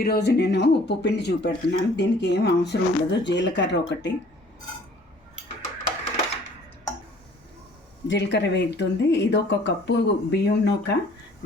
ఈరోజు నేను ఉప్పు పిండి చూపెడుతున్నాను. దీనికి ఏం అవసరం ఉండదు. జీలకర్ర ఒకటి, జీలకర్ర వేగుతుంది. ఇది ఒక కప్పు బియ్యం నూక,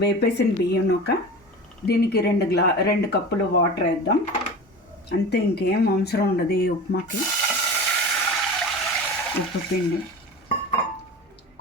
వేపేసిన బియ్యం నూక. దీనికి 2 కప్పులు వాటర్ వేద్దాం. అంతే, ఇంకేం అవసరం ఉండదు ఈ ఉప్మాకి. ఉప్పు పిండి,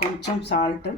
కొంచెం సాల్ట్,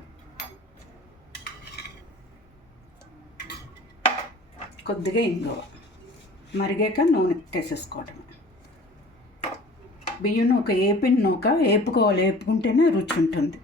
కొద్దిగా ఇంగువ. మరిగాక నూనె వేసేసుకోవటం. బియ్యం నూక ఏపిన నూక వేపుకోవాలి, వేపుకుంటేనే రుచి ఉంటుంది.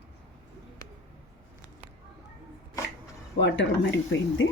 వాటర్ మరిగిపోయింది,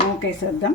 నూక వేసేద్దాం.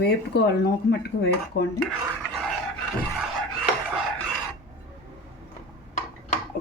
వేపుకోవాలి, నూక మట్టుకు వేపుకోండి.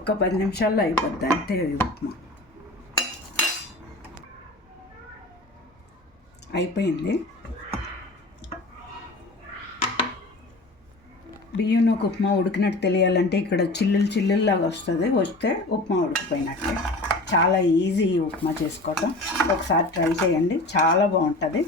ఒక 10 నిమిషాల్లో అయిపోద్ది, అంతే ఉప్మా అయిపోయింది. బియ్యం నూక ఉప్మా ఉడికినట్టు తెలియాలంటే ఇక్కడ చిల్లులాగా వస్తే ఉప్మా ఉడికిపోయినట్టే. చాలా ఈజీ ఈ ఉప్మా చేసుకోవటం. ఒకసారి ట్రై చేయండి, చాలా బాగుంటుంది.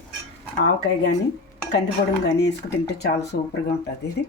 ఆవకాయ కానీ కందిపొడి కానీ వేసుకు తింటే చాలా సూపర్గా ఉంటుంది ఇది.